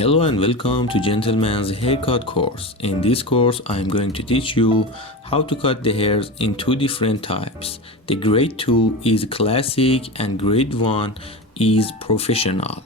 Hello and welcome to Gentleman's Haircut course. In this course, I am going to teach you how to cut the hairs in two different types. The grade 2 is classic and grade 1 is professional.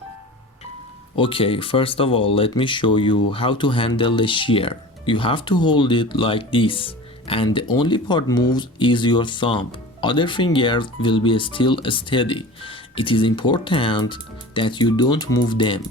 Okay, first of all, let me show you how to handle the shear. You have to hold it like this, and the only part moves is your thumb. Other fingers will be still steady. It is important that you don't move them.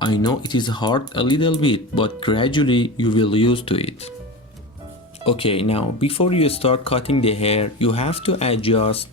I know it is hard a little bit, but gradually you will used to it. Okay, now before you start cutting the hair, you have to adjust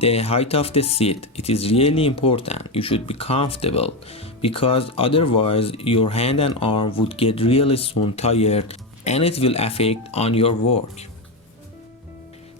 the height of the seat. It is really important. You should be comfortable because otherwise your hand and arm would get really soon tired and it will affect on your work.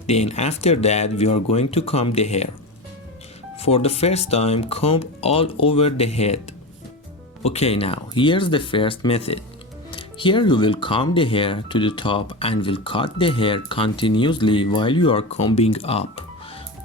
Then after that we are going to comb the hair. For the first time, comb all over the head. Okay, now here's the first method. Here you will comb the hair to the top and will cut the hair continuously while you are combing up.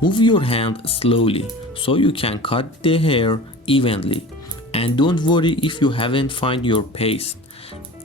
Move your hand slowly so you can cut the hair evenly. And don't worry if you haven't found your pace,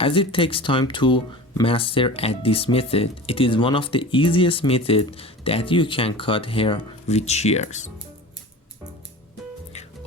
as it takes time to master at this method. It is one of the easiest methods that you can cut hair with shears.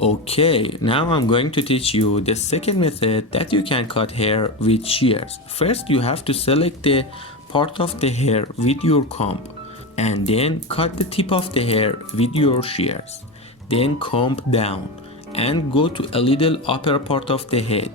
Okay, now I'm going to teach you the second method that you can cut hair with shears. First, you have to select the part of the hair with your comb and then cut the tip of the hair with your shears. Then comb down and go to a little upper part of the head.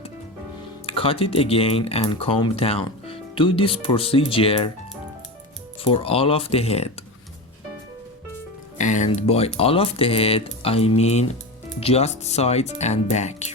Cut it again and comb down. Do this procedure for all of the head. And by all of the head, I mean just sides and back.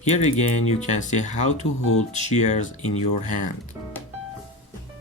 Here again you can see how to hold shears in your hand.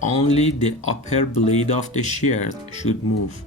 Only the upper blade of the shears should move.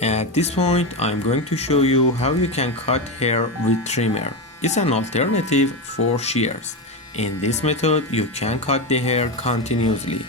At this point, I'm going to show you how you can cut hair with trimmer. It's an alternative for shears. In this method, you can cut the hair continuously,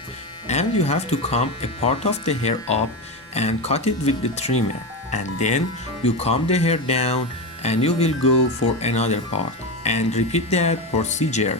and you have to comb a part of the hair up and cut it with the trimmer, and then you comb the hair down and you will go for another part and repeat that procedure.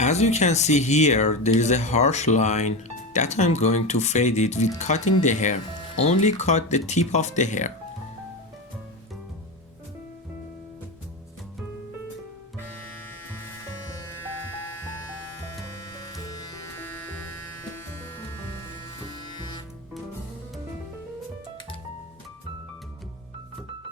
As you can see here, there is a harsh line that I'm going to fade it with cutting the hair. Only cut the tip of the hair.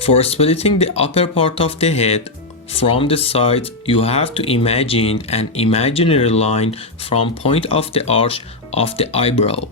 For splitting the upper part of the head from the sides, you have to imagine an imaginary line from point of the arch of the eyebrow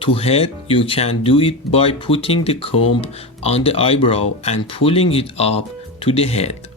to head. You can do it by putting the comb on the eyebrow and pulling it up to the head.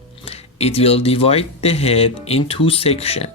It will divide the head in two sections.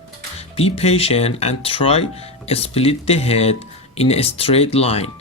Be patient and try split the head in a straight line,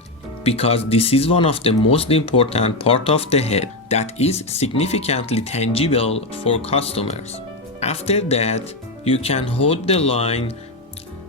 because this is one of the most important part of the head that is significantly tangible for customers. After that, you can hold the line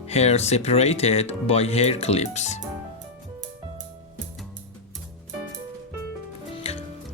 hair separated by hair clips.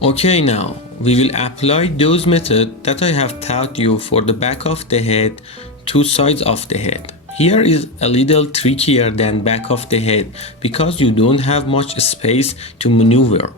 Okay, now we will apply those methods that I have taught you for the back of the head, two sides of the head. Here is a little trickier than back of the head because you don't have much space to maneuver.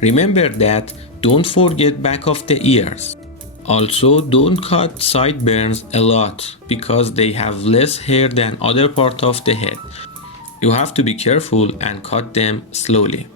Remember that, don't forget back of the ears. Also, don't cut sideburns a lot because they have less hair than other part of the head. You have to be careful and cut them slowly.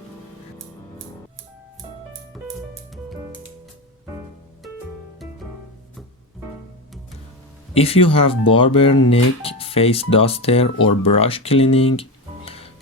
If you have barber neck, face duster or brush cleaning,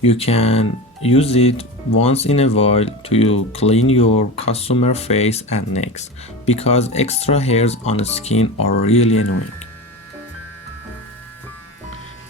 You can use it once in a while to clean your customer face and necks because extra hairs on the skin are really annoying.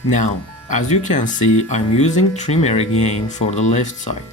Now, as you can see, I'm using trimmer again for the left side.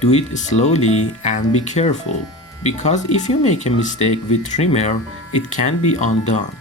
Do it slowly and be careful because if you make a mistake with trimmer, it can be undone.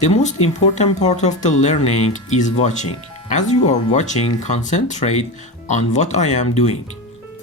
The most important part of the learning is watching. As you are watching, concentrate on what I am doing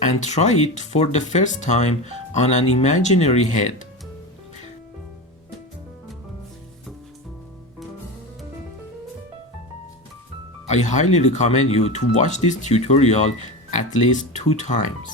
and try it for the first time on an imaginary head. I highly recommend you to watch this tutorial at least 2 times.